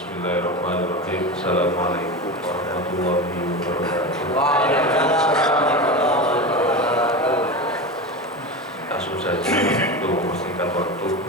Bismillahirrahmanirrahim. Assalamualaikum warahmatullahi wabarakatuh. Langsung saja untuk mempersingkat waktu.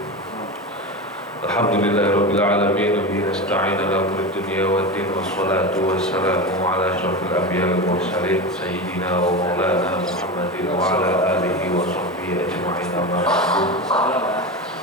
Alhamdulillahirabbil alamin wa bihi nasta'in ala umuri dunya waddin wassalatu wassalamu ala asyrafil anbiya'i wal mursalin sayyidina wa maulana Muhammadin wa ala alihi wa sahbihi ajma'in amma ba'du.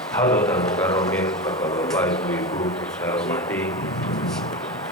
Hadirin mukarramin, Bapak-bapak, Ibu-ibu saya hormati,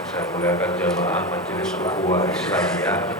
saya muliakan jamaah Majelis Ukhuwah Islamiyah,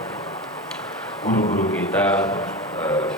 guru-guru kita,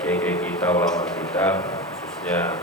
kiai-kiai kita, ulama kita, khususnya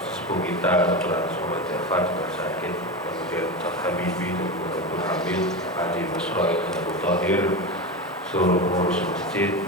sepuh kita Dr. Muhammad Jafar juga sakit, kemudian Ustaz Habibi dan Dr. Hamid, Haji Masroh dan Abu Tahir, seluruh pengurus masjid,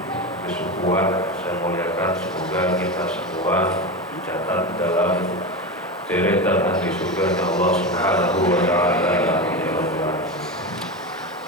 Ukhuwah, saya muliakan. Semoga kita semua dicatat dalam deretan ahli surga Allah Subhanahu wa Ta'ala.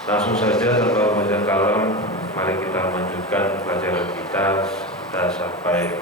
Langsung saja tanpa panjang kalam, mari kita lanjutkan pelajaran kita. Kita sampai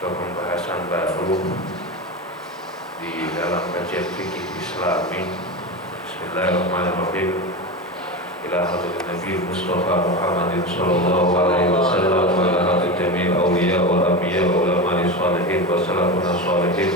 ke pembahasan baru di dalam kajian fikih Islami. Bismillahirrahmanirrahim. Ila hadratin Nabi Mustafa Muhammadin sallallahu alaihi wasallam wa ila hadratin jami'il awliya wal anbiya wa ulama'i shalihin wa salafuna shalihin.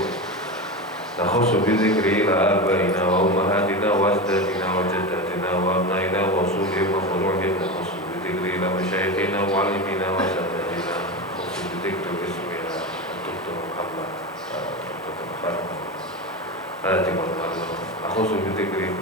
Nakhusu bi dzikri ila abaina wa ummahatina wa ajdadina wa jaddatina wa abnaina wa usulihim wa furu'ihim. Nakhusu bi dzikri ila masyayikhina wa alimina wa asatidina. Nakhusu bi dzikri bismillah Dr. Muhammad Nakhusu bi dzikri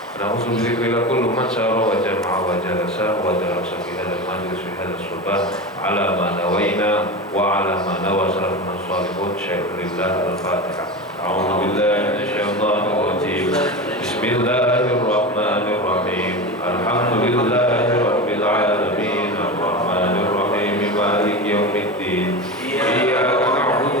Nakhusu bi dzikri la kullu man syara wa jama'a wa jalasa wa darasa fi hadzal majlis fi hadzal subah ala ma nawaina wa ala ma nawa salafuna shalihun. Syaikhulillah al-Fatihah. A'udzu billahi minasyaitonir rajim. Bismillahirrahmanirrahim. Alhamdulillahi rabbil alamin arrahmanir rahim maliki yaumiddin. Iyyaka na'budu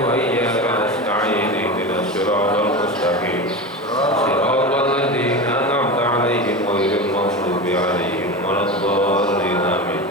wa iyyaka nasta'in ihdinas siratal mustaqim. Siratal ladzina an'amta 'alaihim ghairil maghdubi 'alaihim waladdallin. Amin.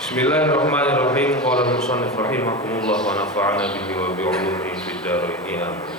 Bismillahirrahmanirrahim. Qala al-musannif rahimakumullah wa nafa'ana bihi wa bi 'ulumihi fid dharain. Amin.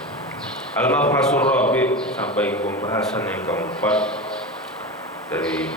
Al-mabhasur rabi', sampai pembahasan yang keempat dari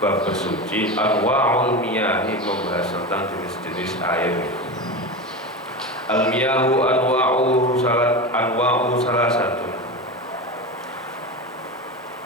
bab bersuci. Anwa'ul miyahi, membahas tentang jenis-jenis air. Al-miyahu anwa'u salah satu.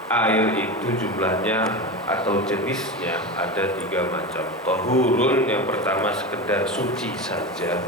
Air itu jumlahnya atau jenisnya ada 3 macam. Tahurun, yang pertama sekedar suci saja.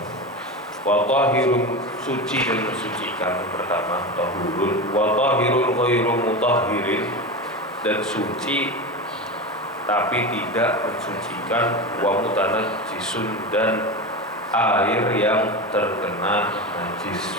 Wa tahirun, suci dan mensucikan, yang pertama tahurun. Wa tahirun ghairu mutahhirin, dan suci tapi tidak mensucikan. Wa mutanajjisun, dan air yang terkena najis.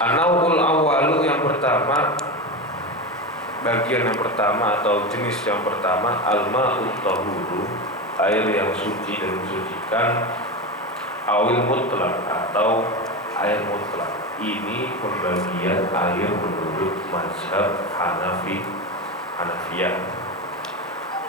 An-naw'ul awwalu, yang pertama, bagian yang pertama atau jenis yang pertama, al-ma'ut tahuru, air yang suci dan mensucikan. Awil mutlak, atau air mutlak. Ini pembagian air menurut mazhab Hanafiyah.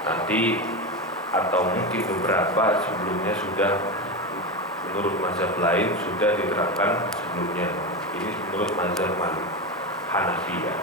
Nanti atau mungkin beberapa sebelumnya sudah menurut mazhab lain sudah diterapkan sebelumnya. Ini menurut mazhab Hanafiyah.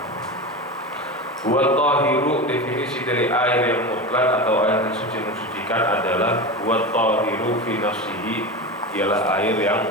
Wa tahiru, definisi dari air yang mutlak atau air yang suci mensucikan adalah wa tahiru fi nafsihi, ialah air yang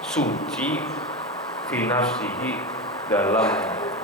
suci fi nafsihi, dalam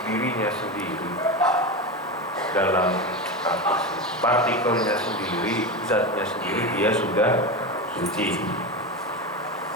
dirinya sendiri, dalam partikelnya sendiri, zatnya sendiri, dia sudah suci.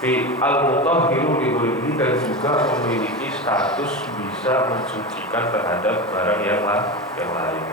Fi al-mutahhiru li ghairihi, dan juga memiliki status bisa mensucikan terhadap barang yang lain.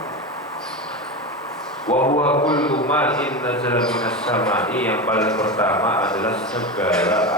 Wa huwa kullu ma'in nazala minas sama'i, yang paling pertama adalah segala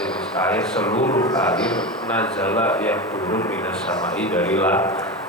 jenis air, seluruh air nazala yang turun minas sama'i, dari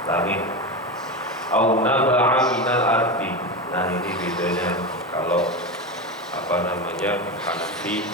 langit. Au naba'a minal ardi. Nah, ini bedanya. Kalau Hanafi,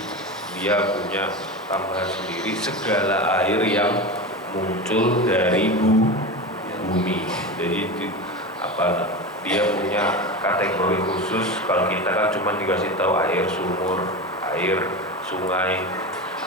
dia punya tambahan sendiri, segala air yang muncul dari bumi. Jadi dia punya kategori khusus. Kalau kita kan cuma dikasih tahu air sumur, air sungai,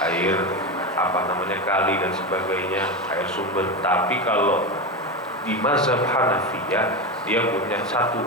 air kali dan sebagainya, air sumber. Tapi kalau di mazhab Hanafiyah dia punya satu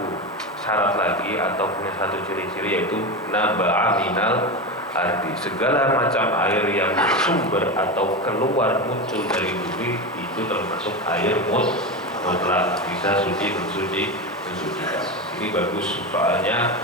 syarat lagi atau punya satu ciri-ciri, yaitu naba'a minal ardi. Segala macam air yang sumber atau keluar muncul dari bumi itu termasuk air mutlak, bisa suci mensucikan. Ini bagus, soalnya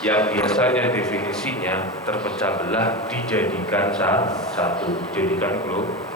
yang biasanya definisinya terpecah belah dijadikan satu, dijadikan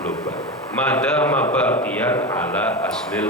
global. Madama baqiyan ala aslil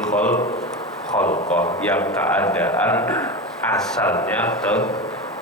khalqah, yang keadaan asalnya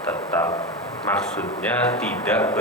tetap, maksudnya tidak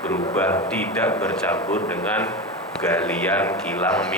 berubah, tidak bercampur dengan galian, kilang,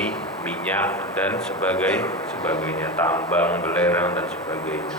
minyak dan sebagainya, tambang, belerang dan sebagainya.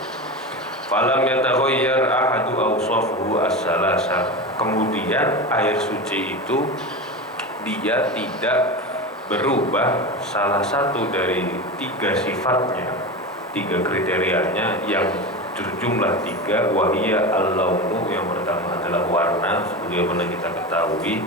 Falam yataghayyar ahadu awsafuhu as-salasa. Kemudian air suci itu dia tidak berubah salah satu dari tiga sifatnya, tiga kriterianya yang berjumlah tiga. Wahiyya al-launu, yang pertama adalah warna sebagaimana kita ketahui,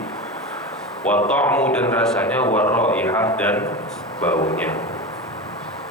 wa ta'mu dan rasanya, wa raihah dan baunya.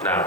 Nah,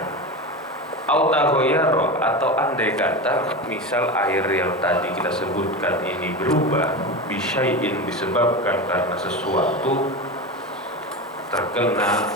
autaghayyara atau andai kata misal air yang tadi kita sebutkan ini berubah, bisyai'in disebabkan karena sesuatu terkena,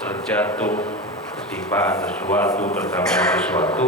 terjatuh, ketimpa sesuatu, terkena sesuatu,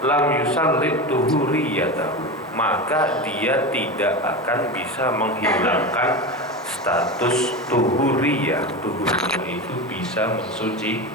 lam yusallit tuhuriyatahu, maka dia tidak akan bisa menghilangkan status tuhuriyah. Tuhuriyah itu bisa mensucikan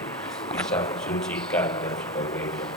dan sebagainya.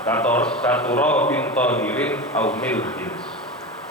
Katura bin tahirin au milhin,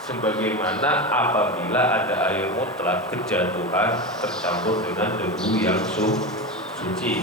sebagaimana apabila ada air mutlak kejatuhan tercampur dengan debu yang suci,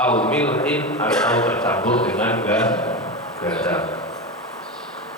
au milhin atau tercampur dengan garam.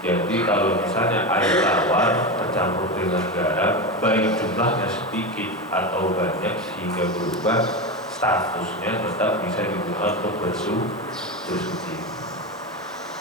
Jadi kalau misalnya air tawar tercampur dengan garam, baik jumlahnya sedikit atau banyak sehingga berubah, statusnya tetap bisa digunakan untuk bersuci.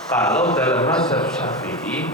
Kalau dalam mazhab Syafi'i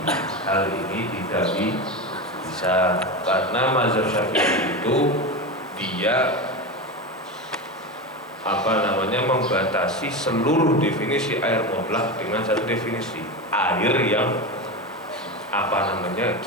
hal ini tidak bisa, karena mazhab Syafi'i itu dia membatasi seluruh definisi air mutlak dengan satu definisi, air yang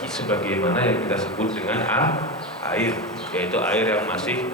sebagaimana yang kita sebut dengan air, yaitu air yang masih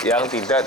yang tidak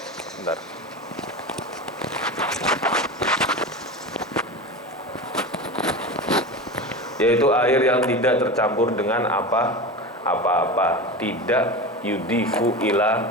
yaitu air yang tidak tercampur dengan apa-apa, tidak yudifu ila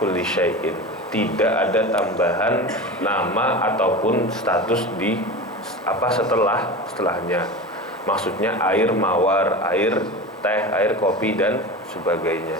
kulli syai'in, tidak ada tambahan nama ataupun status di setelahnya. Maksudnya air mawar, air teh, air kopi dan sebagainya.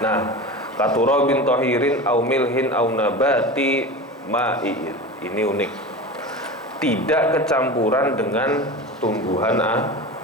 Nah, katura bin tahirin au milhin au nabati ma'in, ini unik, tidak kecampuran dengan tumbuhan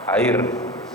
air,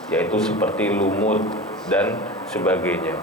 yaitu seperti lumut dan sebagainya.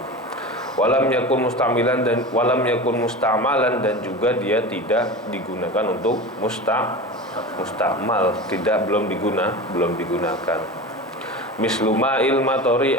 Walam yakun mustamalan dan juga dia tidak digunakan untuk mustamal, belum digunakan. Misluma'il matori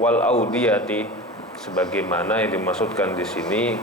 wal audiyati, sebagaimana yang dimaksudkan di sini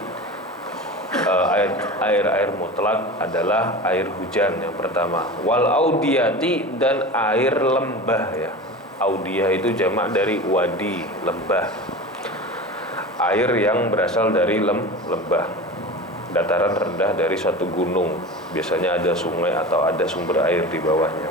air mutlak adalah air hujan yang pertama, wal audiyati dan air lembah ya. Audiyah itu jamak dari wadi, lembah, air yang berasal dari lembah, dataran rendah dari suatu gunung, biasanya ada sungai atau ada sumber air di bawahnya.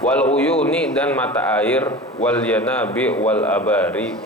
Wal uyuni dan mata air, wal yanabi wal abari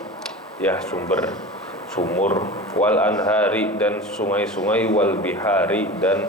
ya sumur, wal anhari dan sungai-sungai, wal bihari dan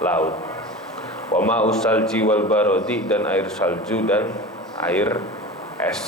laut, wa ma'us salji wal barodi dan air salju dan air es,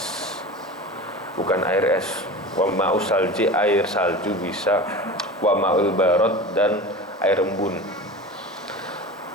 bukan air es. Wa ma'us salji air salju bisa, wa ma'ul barod dan air embun.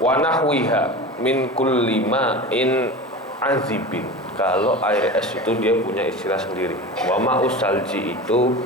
Wa nahwiha min kulli ma'in azibin, kalau air es itu dia punya istilah sendiri. Wa ma'us salji itu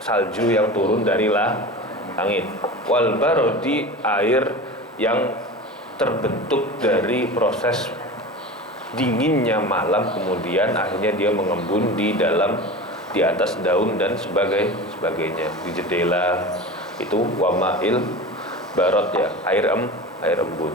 salju yang turun dari langit. Wal barodi air yang terbentuk dari proses dinginnya malam, kemudian akhirnya dia mengembun di atas daun dan sebagainya, di jendela itu wama'il barot ya, air embun.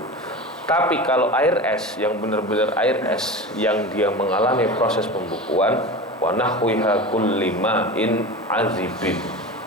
Tapi kalau air es yang benar-benar air es yang dia mengalami proses pembukuan, wa nahwiha kulli ma'in azibin,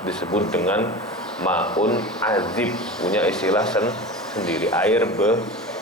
disebut dengan ma'un azib, punya istilah sendiri, air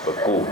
beku,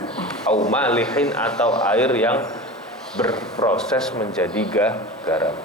au malihin, atau air yang berproses menjadi garam.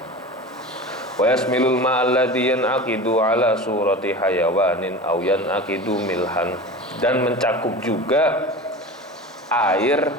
Wa yasmilul ma'alladhi yan'aqidu ala surati hayawanin aw yan'aqidu milhan, dan mencakup juga air,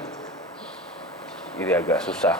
ini agak susah,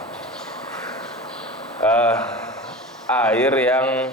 air yang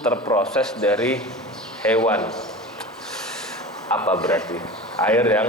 terproses dari hewan. Apa berarti? Air yang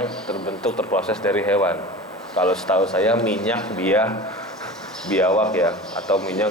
terproses dari hewan. Kalau setahu saya minyak biawak ya, atau minyak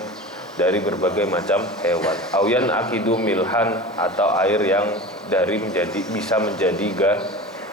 dari berbagai macam hewan. Auyan akidu milhan, atau air yang bisa menjadi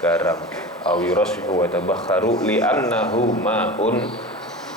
garam. Awirashu wa tabakharu li'annahu ma'un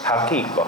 haqiqah.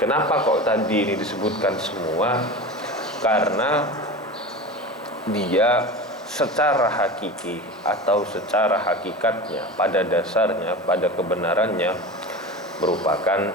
Kenapa kok tadi ini disebutkan semua? Karena dia secara hakiki atau secara hakikatnya, pada dasarnya, pada kebenarannya merupakan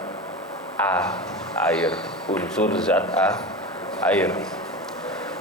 air, unsur zat air.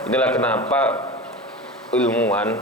Inilah kenapa ilmuwan,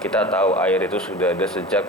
kita tahu air itu sudah ada sejak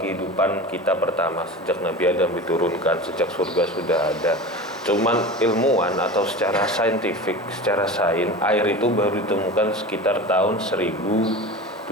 kehidupan kita pertama, sejak Nabi Adam diturunkan, sejak surga sudah ada. Cuman ilmuwan atau secara saintifik, secara sains, air itu baru ditemukan sekitar tahun 1783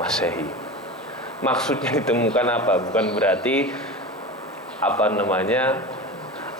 Masehi. Maksudnya ditemukan apa? Bukan berarti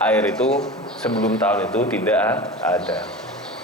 air itu sebelum tahun itu tidak ada.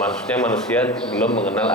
Maksudnya manusia belum mengenal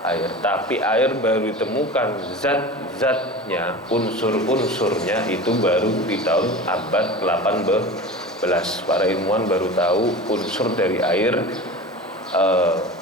air, tapi air baru ditemukan zat-zatnya, unsur-unsurnya itu baru di tahun abad 18. Para ilmuwan baru tahu unsur dari air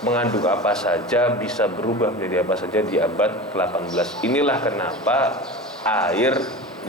mengandung apa saja, bisa berubah menjadi apa saja di abad 18. Inilah kenapa air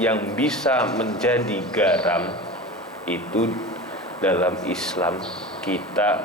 yang bisa menjadi garam itu dalam Islam kita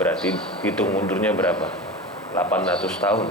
berarti hitung mundurnya berapa? 800 tahun,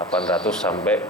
800 sampai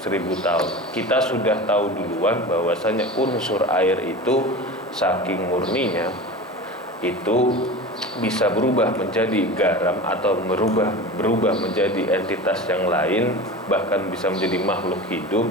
1000 tahun. Kita sudah tahu duluan bahwasanya unsur air itu saking murninya itu bisa berubah menjadi garam, atau berubah menjadi entitas yang lain, bahkan bisa menjadi makhluk hidup,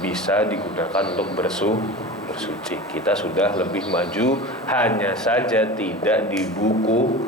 bisa digunakan untuk bersuci. Kita sudah lebih maju, hanya saja tidak dibukukan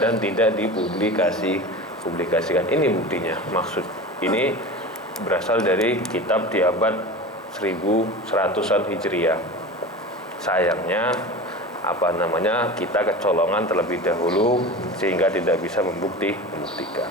dan tidak dipublikasikan. Ini buktinya. Maksud ini berasal dari kitab di abad 1100-an Hijriah. Sayangnya kita kecolongan terlebih dahulu sehingga tidak bisa membuktikan.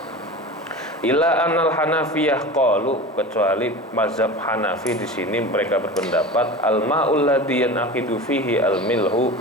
Ila anal Hanafiyah qalu, kecuali mazhab Hanafi di sini mereka berpendapat al ma'ul ladzi yanaqidu fihi al milhu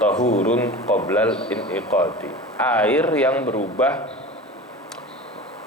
tahurun qoblal iniqadi. Air yang berubah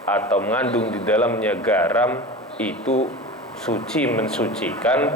atau mengandung di dalamnya garam itu suci, mensucikan,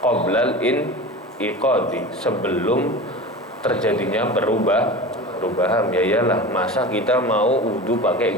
qoblal iniqadi, sebelum terjadinya perubahan. Ya iyalah, masa kita mau wudu pakai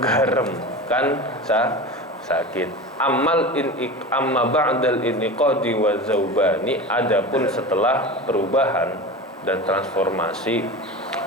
garam, kan sakit. Amma ba'dal iniqadi wa zaubani, adapun setelah perubahan dan transformasi,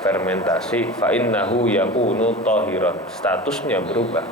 fermentasi, fa innahu yakunu tahiran, statusnya berubah.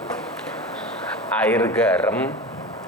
Air garam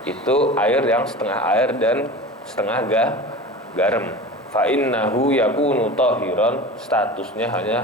itu air yang setengah air dan setengah garam. Fa innahu yakunu tahiran, statusnya hanya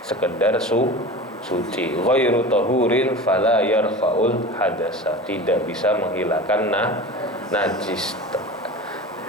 sekedar suci. Ghairu tahurin fala yarfa'ul hadasa, tidak bisa menghilangkan najis.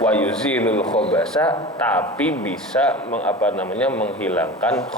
Wa yuzilul khobasa, tapi bisa menghilangkan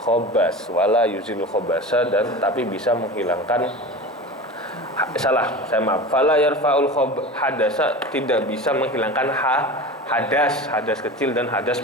khobas. Wala yuzilul khobasa, dan tapi bisa menghilangkan fala yarfa'ul hadasa, tidak bisa menghilangkan hadas kecil dan hadas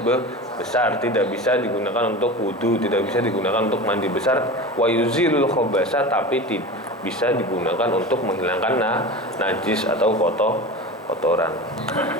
besar, tidak bisa digunakan untuk wudu, tidak bisa digunakan untuk mandi besar. Wa yuzilul khobasa, tapi bisa digunakan untuk menghilangkan najis atau kotoran.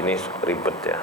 Ini ribet ya,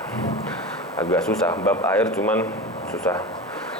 agak susah. Bab air cuman susah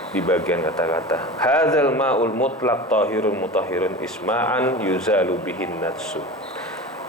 di bagian kata-kata. Hadzal ma'ul mutlaq tahirun mutahhirun isma'an yuzalu bihin natsu.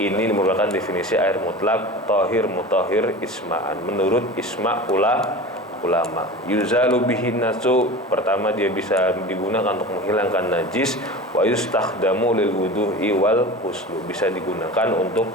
Ini merupakan definisi air mutlak tahir mutahhir isma'an menurut isma' ulama. Yuzalu bihin natsu, pertama dia bisa digunakan untuk menghilangkan najis, wa yustakhdamu lil wudu'i wal ghusl, bisa digunakan untuk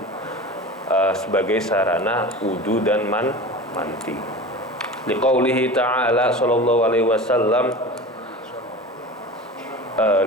sebagai sarana wudu dan mandi. Liqaulihi ta'ala sallallahu alaihi wasallam,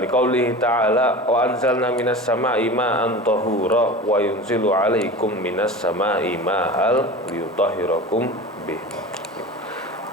liqaulihi ta'ala wa anzalna minas sama'i ma'an tahura wa yunzilu 'alaikum minas sama'i ma'al liyutahhirakum bih.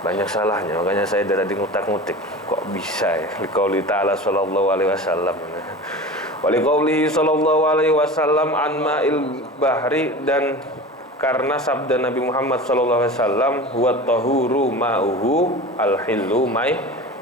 Banyak salahnya, makanya saya tadi ngutak-ngutik kok bisa ya liqaulihi ta'ala sallallahu alaihi wasallam. Wa liqaulihi sallallahu alaihi wasallam an ma'il bahri, dan karena sabda Nabi Muhammad sallallahu alaihi wasallam huwa tahuru ma'uhu al-hillu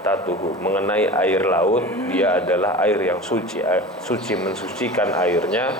tatuhu, mengenai air laut, dia adalah air yang suci mensucikan airnya,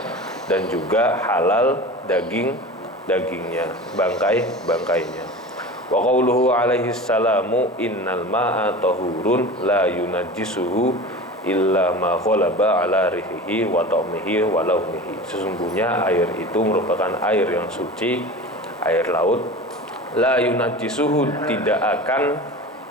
dan juga halal dagingnya, bangkainya. Wa qauluhu alaihi salamu innal ma'a tahurun la yunajjisuhu illa ma ghalaba ala rihihi wa ta'mihi wa laumihi. Sesungguhnya air itu merupakan air yang suci, air laut. La yunajjisuhu, tidak akan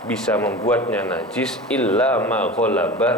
bisa membuatnya najis, illa ma ghalaba,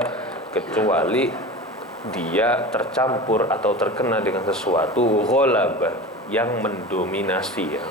kecuali dia tercampur atau terkena dengan sesuatu ghalaba, yang mendominasi ya.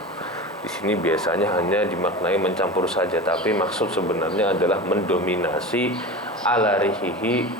Di sini biasanya hanya dimaknai mencampur saja, tapi maksud sebenarnya adalah mendominasi ala rihihi,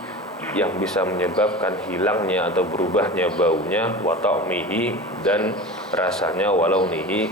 yang bisa menyebabkan hilangnya atau berubahnya baunya, wa ta'mihi, dan rasanya, walau nihi,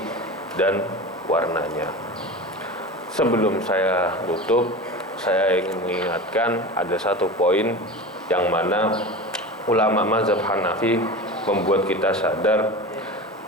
dan warnanya. Sebelum saya tutup, saya ingin mengingatkan ada satu poin yang mana ulama mazhab Hanafi membuat kita sadar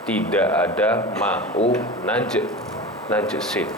tidak ada ma'u najisin.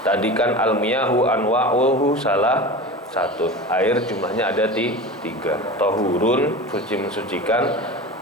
Tadi kan al-miyahu anwa'uhu salah satu, air jumlahnya ada tiga. Tahurun, suci mensucikan.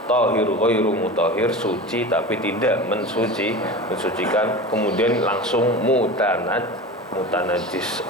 Tahir ghairu mutahhir, suci tapi tidak mensucikan. Kemudian langsung mutanajis,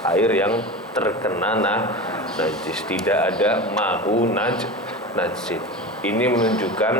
air yang terkena najis. Tidak ada ma'u najis. Ini menunjukkan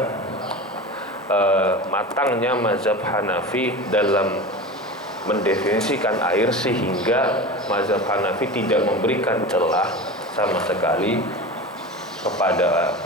matangnya mazhab Hanafi dalam mendefinisikan air, sehingga mazhab Hanafi tidak memberikan celah sama sekali kepada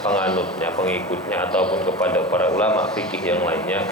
penganutnya, pengikutnya, ataupun kepada para ulama fikih yang lainnya.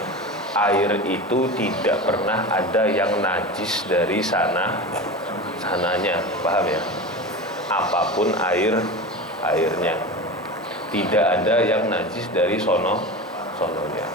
Air itu tidak pernah ada yang najis dari sananya, paham ya? Apapun airnya, tidak ada yang najis dari sononya.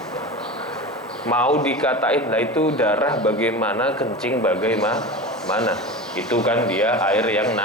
Mau dikatain lah itu darah bagaimana, kencing bagaimana, itu kan dia air yang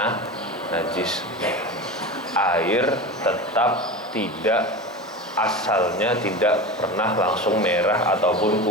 najis. Air tetap tidak, asalnya tidak pernah langsung merah ataupun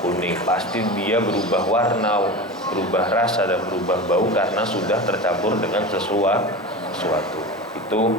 kuning. Pasti dia berubah warna, berubah rasa, dan berubah bau karena sudah tercampur dengan sesuatu. Itu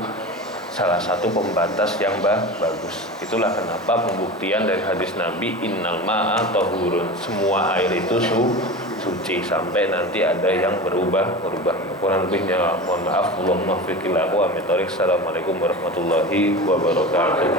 salah satu pembatas yang bagus. Itulah kenapa pembuktian dari hadis Nabi innal ma'a tahurun, semua air itu suci, sampai nanti ada yang berubah. Kurang lebihnya mohon maaf. Allahumma fiqil aqwa min thariq. Assalamualaikum warahmatullahi wabarakatuh.